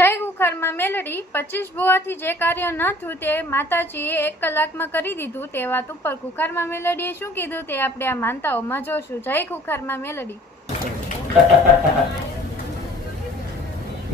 જય ગુખારમાં મેલડી 25 ભુવાથી જે કાર્ય ન થયું તે માતાજીએ 1 કલાકમાં કરી દીધું તે વાત ઉપર ગુખારમાં મેલડીએ શું કીધું તે આપણે આ માનતાઓમાં જોશું. જય ગુખારમાં મેલડી.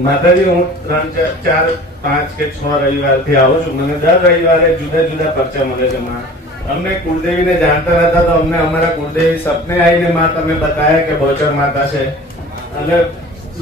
માતાજી, હું 3, 4, 5 કે 6 રવિવારથી આવું છું. મને દર રવિવારે જુદા જુદા પરચા મળે છે. માં, અમને કુળદેવીને જાણતા હતા તો અમને અમારા કુળદેવી સપને આવીને માં તમે બતાયા કે બહુચર માતા છે અને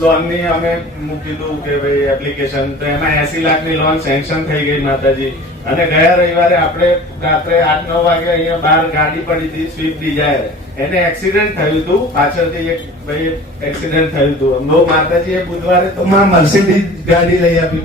લોનની અમે મૂકીધું કે ભાઈ એપ્લિકેશન, તો એમાં 80 લાખની લોન સેન્કશન થઈ ગઈ માતાજી. અને ગયા રવિવારે આપણે રાત્રે 8-9 વાગે અહીંયા બહાર ગાડી પડી હતી સ્વિફ્ટ ડિઝાયર, એને એક્સિડન્ટ થયું હતું. પાછળથી એક ભાઈ એક્સિડન્ટ થયું હતું. બહુ માતાજીએ બુધવારે તો માં મર્સિડીઝ ગાડી લઈ આપી.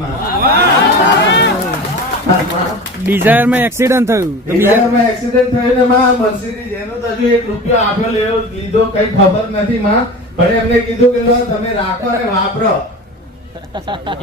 ડિઝાયર માં એક્સિડન્ટ થયું, ડિઝાયર માં એક્સિડન્ટ થયું ને માં મર્સિડીઝ એનો તો હજુ 1 રૂપિયો આપ્યો લેવો લીધો કઈ ખબર નથી. માં પણ એમને કીધું કે તમે રાખો અને વાપરો.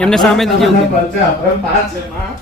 એમને સામે દીધું પરચે આપણા 5 છે. માં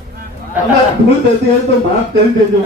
અમાર ભૂલ થતી હોય તો માફ કરી દેજો.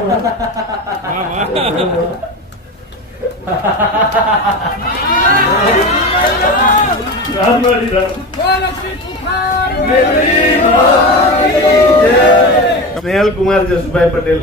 સ્નેહલ કુમાર જસુભાઈ પટેલ,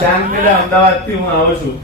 ચાંદમેડા અમદાવાદ થી હું આવું છું.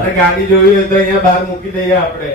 અને ગાડી જોવી હોય તો અહીંયા બહાર મૂકી દઈએ આપણે.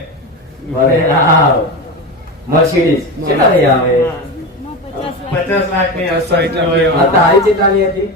મર્સિડીઝ કેટલા લઈ આવે? 50 લાખની અસાઈટ હોય. તારી કેટલાની હતી?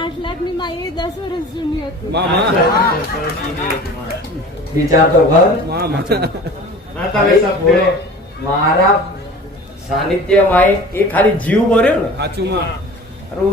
8 લાખની માં એ 10 વર્ષ જૂની હતી. વિચાર તો ઘર મારા સાનિધ્યમાં એ ખાલી જીવ ભર્યો ને સાચું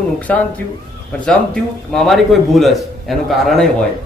નુકસાન થયું, પણ જમ થયું અમારી કોઈ ભૂલ હશે, એનું કારણ હોય.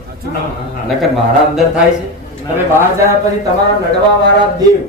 નકર મારા અંદર થાય છે. તમે બહાર જાય પછી તમારા લડવા વાળા દેવ,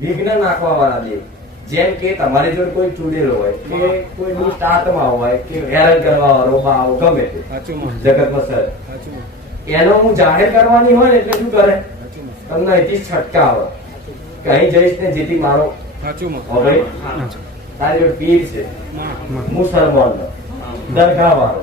વિઘ્ન નાખવા વાળા દેવ, જેમ કે તમારી જોડે કોઈ ચૂડેલો હોય કે કોઈ સ્ટાર્ટમાં હોય કે હેરાન કરવા વાળો ભાવ ગમે જગતમાં સર, એનો હું જાહેર કરવાની હોય ને એટલે શું કરે, તમને અહીંથી છટકા આવે કે અહીં જઈશ ને જેથી મારો તારી જોડે પીર છે, મુસલમાન દરગાહ વાળો,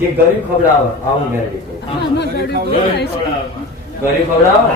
જે ગરીબ ખવડાવે આવું મેળવી ગરીબ ખવડાવે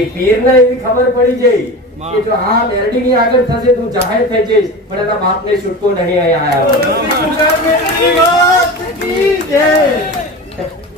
એ પીર ને એવી ખબર પડી જાય કે જો આ મેરડી ની આગળ થશે તું જાહેર થઈ જઈશ, પણ એના બાપ ને છૂટકો નહીં આવ્યા.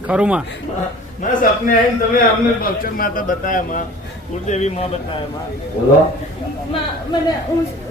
ખરું માં સપને આવીને તમે અમને બહુચર માતા બતાયા, માં કુળદેવી માં બતાયા. બોલો. મને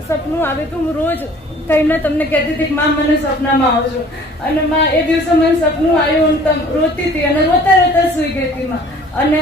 સપનું આવે તો હું રોજ કઈને તમને કહેતી હતી કે માં મને સપનામાં આવજો, અને માં એ દિવસે મને સપનું આવ્યું, રોતી હતી અને રોતા રોતા સુઈ ગઈ હતી માં. અને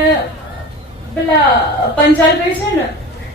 પેલા પંચાલભાઈ છે ને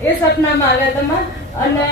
એ સપનામાં આવ્યા હતા, અને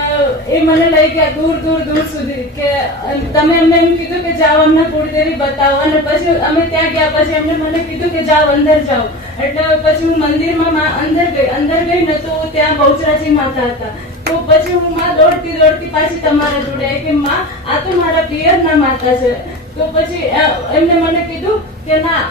એ મને લઈ ગયા દૂર દૂર દૂર સુધી કે તમે એમને એમ કીધું કે જાઓ અમને કુળદેવી બતાવો, અને પછી અમે ત્યાં ગયા. પછી એમને મને કીધું કે જાઓ અંદર જાઓ, એટલે પછી હું મંદિરમાં અંદર ગઈ ને તો ત્યાં બહુચરાજી માતા હતા. તો પછી હું માં દોડતી દોડતી પાછી તમારા જોડે આવી કે માં આ તો મારા પિયરના માતા છે. તો પછી એમને મને કીધું કે ના,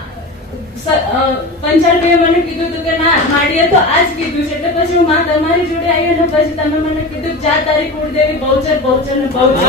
પંચાલભાઈએ મને કીધું હતું કે ના માડીએ તો આ જ કીધું છે. એટલે પછી હું માં તમારી જોડે આવી અને પછી તમે મને કીધું જા તારી કુળદેવી બહુચર બહુચર ને બહુચર.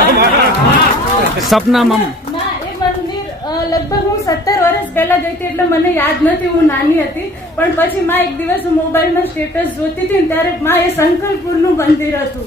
સપનામાં ના, એ મંદિર લગભગ હું 17 વર્ષ પહેલા ગઈ હતી, એટલે મને યાદ નથી, હું નાની હતી. પણ પછી માં એક દિવસ મોબાઈલમાં સ્ટેટસ જોતી હતી ત્યારે માં એ સંકલ્પપુર નું મંદિર હતું.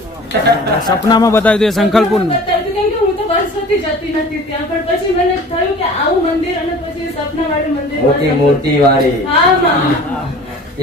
સપનામાં બતાવ્યું હતું સંકલ્પપુર નું. કેમ કે હું તો વર્ષોથી જતી નથી ત્યાં, પણ પછી મને થયું કે આવું મંદિર, અને પછી સપના વાળું મંદિર, મોટી મૂર્તિ વાળી, હા માં,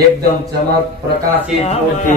એકદમ ચમક પ્રકાશિત મૂર્તિ,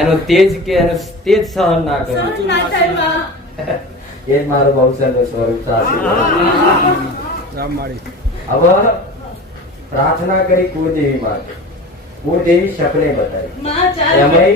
એનો તેજ કે એનો તેજ સહન ના કરે, સહન ના થાય માં. એ જ મારું બહુચર નું સ્વરૂપ સાચી. હવે પ્રાર્થના કરી કુળદેવી માટે, કુળદેવી સપને બતાવી. માં ચાલ એમાં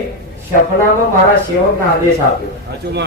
સપનામાં મારા સેવક ના આદેશ આપ્યો.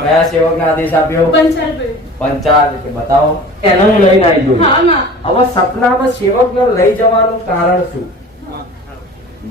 કયા સેવક ના આદેશ આપ્યો? પંચાલભાઈ. પંચાલ બતાવો. એને હું લઈને આવી જોયું. હા માં. હવે સપનામાં સેવક ને લઈ જવાનું કારણ શું?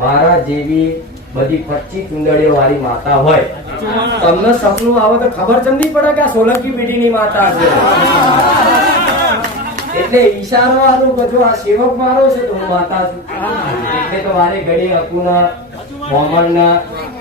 મારા જેવી બધી 25 ચુંદડીઓ વાળી માતા હોય, તમને સપનું આવે તો ખબર ચમની પડે કે આ સોલંકી પેઢીની માતા છે. એટલે ઈશારો આનું કે જો આ સેવક મારો છે તો હું માતા છું. એટલે તો મારે ઘડી અકુના, મોહમ્મદના,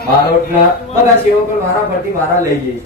બારોટના બધા સેવકો મારા પરથી મારા લઈ જઈશ,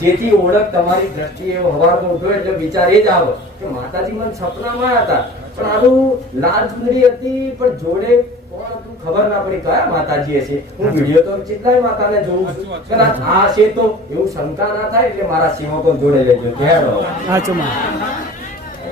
જેથી ઓળખ તમારી દ્રષ્ટિએ હવારમાં ઉઠો એટલે વિચાર એ જ આવે કે માતાજી મને સપનામાં હતા, પણ આનું લાલ ચુંદડી હતી પણ જોડે કોણ હતું ખબર ના પડી કયા માતાજી હશે. હું વિડીયો તો કેટલાય માતાને જોઉં છું, કદાચ આ છે તો એવું શંકા ના થાય એટલે મારા સેવકો જોડે લેજો. હેડો સાચું માં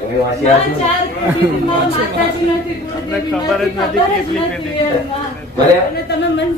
હવે વાંચી આપજો. ચાર પેઢીમાં માતાજી નથી, ગુરુદેવી ખબર જ નથી ખબર જ કેટલી નથી પેઢી. એમાં. ભલે. અને તમે મન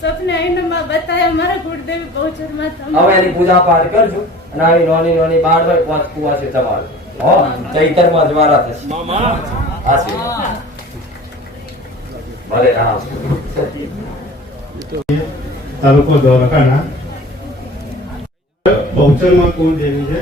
સપને આવીને માં બતાવ્યા મારા ગુરુદેવી બહુચરમાં તમે હવે એની પૂજા પાઠ કરજો અને આવી નાની નાની બાળ હોય પાંચ કુવા છે તમારે. હો ચૈતરમાં જવારા થશે. આશીર્વાદ. ભલે રામ. તાલુકો દ્વારકાના બહુચરમાં કુળદેવી છે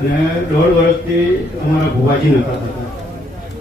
અને 1.5 વર્ષથી અમારા ભુવાજી નતા થતા.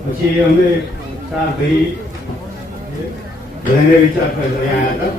પછી અમે 4 ભાઈ બહેને વિચાર કર્યો અહીંયા આવ્યા હતા.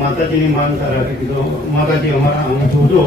માતાજીની માનતા રાખી દીધો, માતાજી અમારા અમે શોધો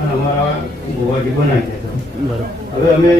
અને અમારા ભુવાજી બનાવી દેતો. હવે અમે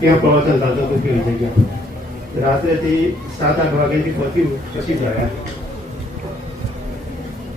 ત્યાં પ્રવચન થતું હતું કેવી જગ્યા રાત્રેથી 7-8 વાગ્યાથી પછી ગયા.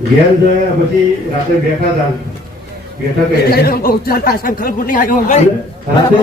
ઘેર ગયા પછી રાત્રે બેઠા હતા. બેઠા ગયા રાત્રે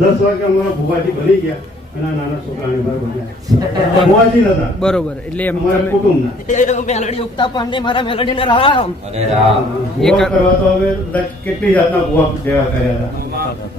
10 વાગે અમારા ભુવાજી બની ગયા અને આ નાના છોકરાને બહાર બન્યા. ભુવાજી નતા, બરોબર એટલે એમ અમારા તમે કુટુંબના. ભલે રામ. ભુવા કરવા તો હવે કેટલી જાતના ભુવા દેવા કર્યા હતા.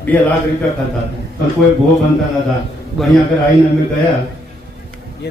2 લાખ રૂપિયા કરતા હતા પણ કોઈ ભુવો બનતા નતા. અહીંયા આગળ આવીને અમે ગયા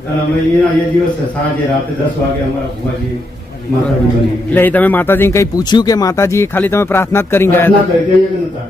અને અમે એના એ દિવસે સાંજે રાત્રે 10 વાગે અમારા ભુવાજી માતાજી બની ગયા. એટલે એ તમે માતાજીને કઈ પૂછ્યું કે માતાજી ખાલી તમે પ્રાર્થના જ કરીને ગયા પ્રાર્થના હતા? કરી તે નતા.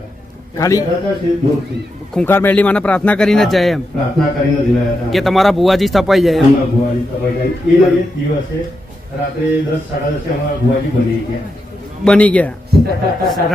ખાલી ગયા હતા દૂરથી. ખૂંખાર મેળવી માને પ્રાર્થના કરીને જ જાય એમ પ્રાર્થના કરીને જ ગયા હતા. કે તમારા ભુવાજી સ્થપાઈ જાય એમ. અમારા ભુવાજી તપાઈ ગયા. એના એ દિવસે રાત્રે 10-10:30 અમારા ભુવાજી બની ગયા. બની ગયા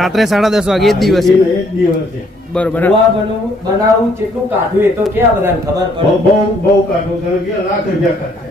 રાત્રે 10:30 વાગે એ જ દિવસે. એના એ જ દિવસે બરોબર ભુવા બનાવવું કેટલું કાઢું એ તો ક્યાં બધાને ખબર પડે. બહુ કાઢો 2 લાખ રૂપિયા ખર્ચા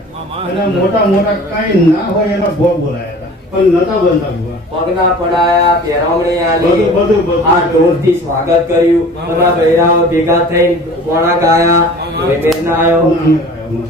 અને મોટા મોટા કઈ ના હોય એના ભોગ બોલાયા હતા પણ નતા બનતા ભુવા. પગના પડાયા, પહેરવણી આલી, બધું. આ ઢોરથી સ્વાગત કર્યું, બધા બૈરાઓ ભેગા થઈ ગોણા ગાયા, વેમેરના આયો.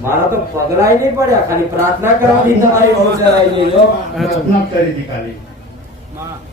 મારા તો પગલાય નહીં પડ્યા, ખાલી પ્રાર્થના કરવાની તમારી બહુ સરાઈ ગઈ જો. પ્રાર્થના કરી હતી ખાલી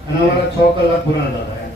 અને અમારા 6 કલાક પૂરા નતા થયા.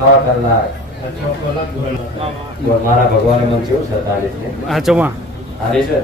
6 કલાક. 6 કલાક પૂરા નતા થયા. બોલ, મારા ભગવાને મને કેવું સતાડી છે. સાચું માં હારી છે.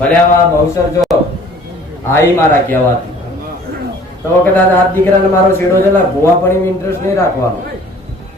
ભલે આવા બહુસર જો આઈ મારા કહેવાથી તો કદાચ આ દીકરાને મારો છેડો છે ને ભુવા પણ ઇન્ટરેસ્ટ નહીં રાખવાનો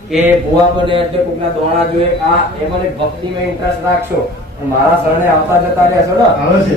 કે ભુવા બને એટલે કોકના દોણા જોઈએ. આ એમાં ભક્તિમાં ઇન્ટરેસ્ટ રાખશો અને મારા શરણે આવતા જતા રહેશો ને. આવે છે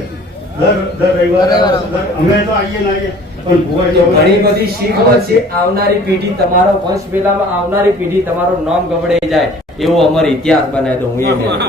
દર રવિવારે આવે છે. અમે તો આવીએ ને આવીએ પણ ભુવાજી તો ઘણી બધી શીખ વચ્ચે આવનારી પેઢી તમારો વંશ પેલામાં આવનારી પેઢી તમારું નામ ગબડાઈ જાય એવો અમારો ઇતિહાસ બનાવી દો. હું એ મેળવું.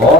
હો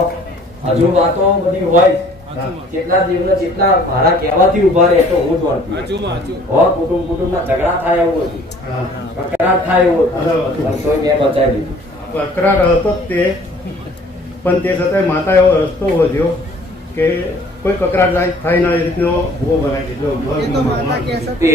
હજુ વાતો બધી હોય કેટલા દિવસ જેટલા મારા કહેવાથી ઉભા રહે તો હું જ વળતું. હો કુટુંબ ના ઝઘડા થાય એવું હતું, કકરાટ થાય એવું હતું પણ તોય મેં બચાવી દીધું. તકરાર હતો જ તે પણ તે છતાંય માતા એવો રસ્તો વધ્યો કે કોઈ કકરાટ થાય ના એ રીતનો ભૂવો બનાવી દીધો.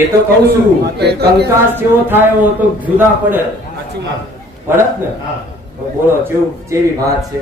એ તો કઉ છું કે કંકાસ જેવો થાય એવો તો જુદા પડે પડે જ ને. હા તો બોલો કેવી વાત છે.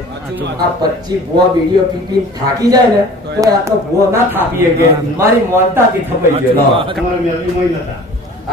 આ 25 ભુવા બીડીઓ પી થાકી જાય ને તો આટલો ભુવો ના થાપીએ કે મારી મોનતાથી થપાઈ ગયો. લો તમારા મેળવીમાં નતા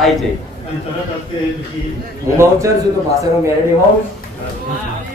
આઈ જઈ. અને તરત જ તે પછી હું બહુચર છું તો પાછળનો મેરડી હોઉં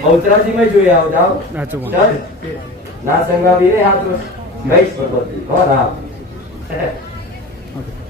બહુચરાજીમાં જોઈ આવો જાઓ. સાચું માં ચાલ. ના સંગાવી રે હાથ ભાઈ ભગવતી હો રામ.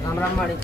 રામ રામ માળી.